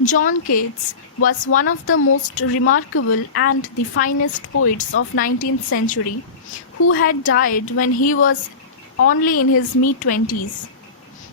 John Keats was one of the most remarkable and the finest poets of 19th century who had died when he was only in his mid-20s.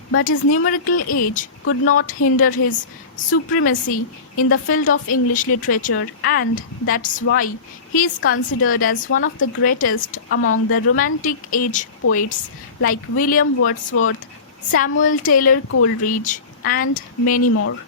But his numerical age could not hinder his supremacy in the field of English literature, and that's why he is considered as one of the greatest among the Romantic Age poets like William Wordsworth, Samuel Taylor Coleridge, and many more,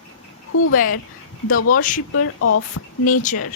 who were the worshipper of nature.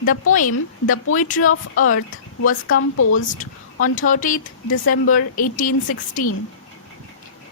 The poem The Poetry of Earth was composed on 30th December 1816.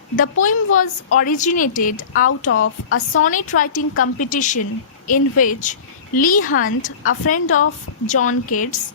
The poem was originated out of a sonnet writing competition in which Leigh Hunt, a friend of John Keats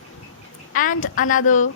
and another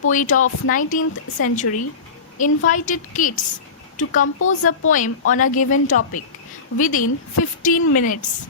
poet of 19th century, invited Keats to compose a poem on a given topic within 15 minutes.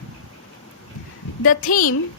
The theme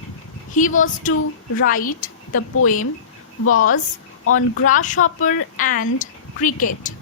he was to write the poem was on grasshopper and cricket.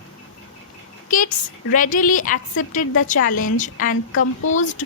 Keats readily accepted the challenge and composed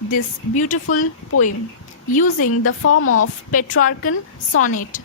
this beautiful poem using the form of Petrarchan sonnet.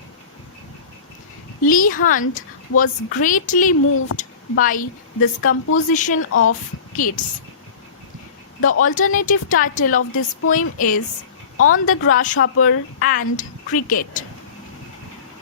Leigh Hunt was greatly moved by this composition of Keats. The alternative title of this poem is On the Grasshopper and Cricket.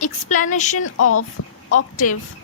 Explanation of octave.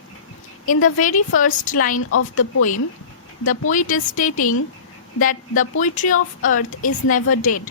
In the very first line of the poem, the poet is stating that the poetry of earth is never dead.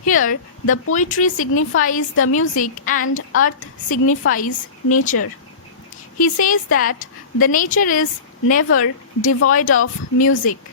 Here, the poetry signifies the music and earth signifies nature. He says that the nature is never devoid of music.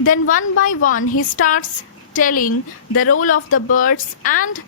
Then one by one he starts telling the role of the birds and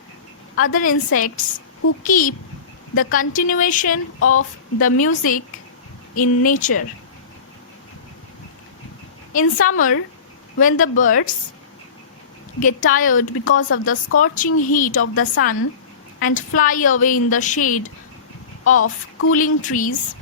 other insects who keep the continuation of the music in nature. In summer, when the birds get tired because of the scorching heat of the sun and fly away in the shade of cooling trees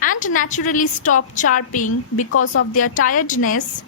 and naturally stop chirping because of their tiredness,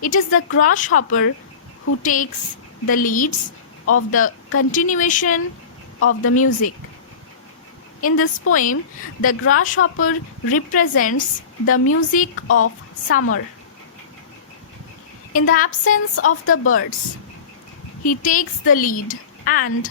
it is the grasshopper who takes the leads of the continuation of the music. In this poem, the grasshopper represents the music of summer. In the absence of the birds, he takes the lead, and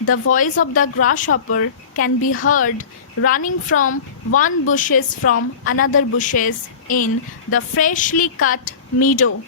the voice of the grasshopper can be heard running from one bushes from another bushes in the freshly cut meadow.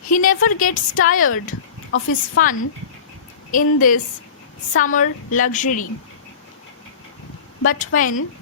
He never gets tired of his fun in this summer luxury. But when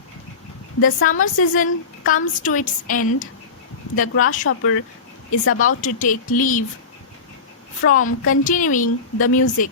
the summer season comes to its end, the grasshopper is about to take leave from continuing the music.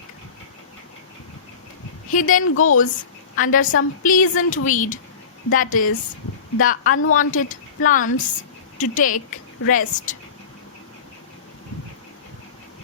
He then goes under some pleasant weed, that is, the unwanted plants, to take rest.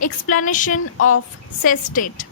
Explanation of sestet.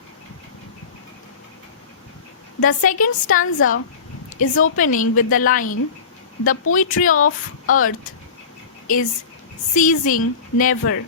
The second stanza is opening with the line, The poetry of earth is ceasing never,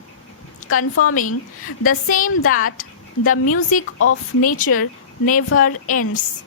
confirming the same that the music of nature never ends.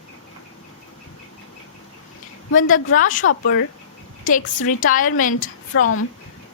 When the grasshopper takes retirement from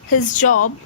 his job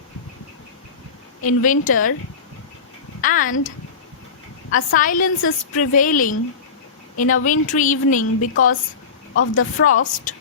in winter and a silence is prevailing in a wintry evening because of the frost,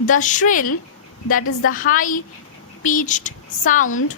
the shrill, that is the high pitched sound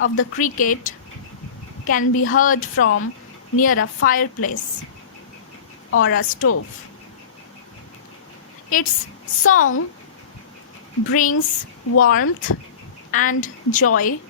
of the cricket, can be heard from near a fireplace or a stove. Its song brings warmth and joy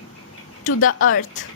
to the earth,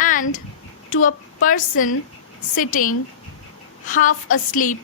and to a person sitting half asleep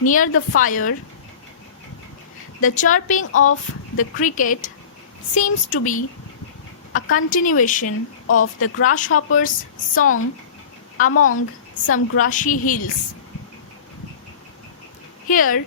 near the fire, the chirping of the cricket seems to be a continuation of the grasshopper's song among some grassy hills. Here,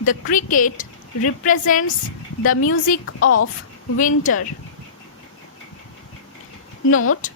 the cricket represents the music of winter. Note,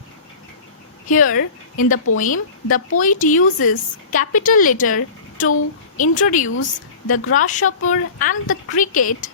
here in the poem, the poet uses capital letter to introduce the grasshopper and the cricket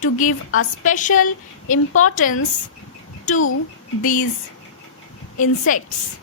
to give a special importance to these insects.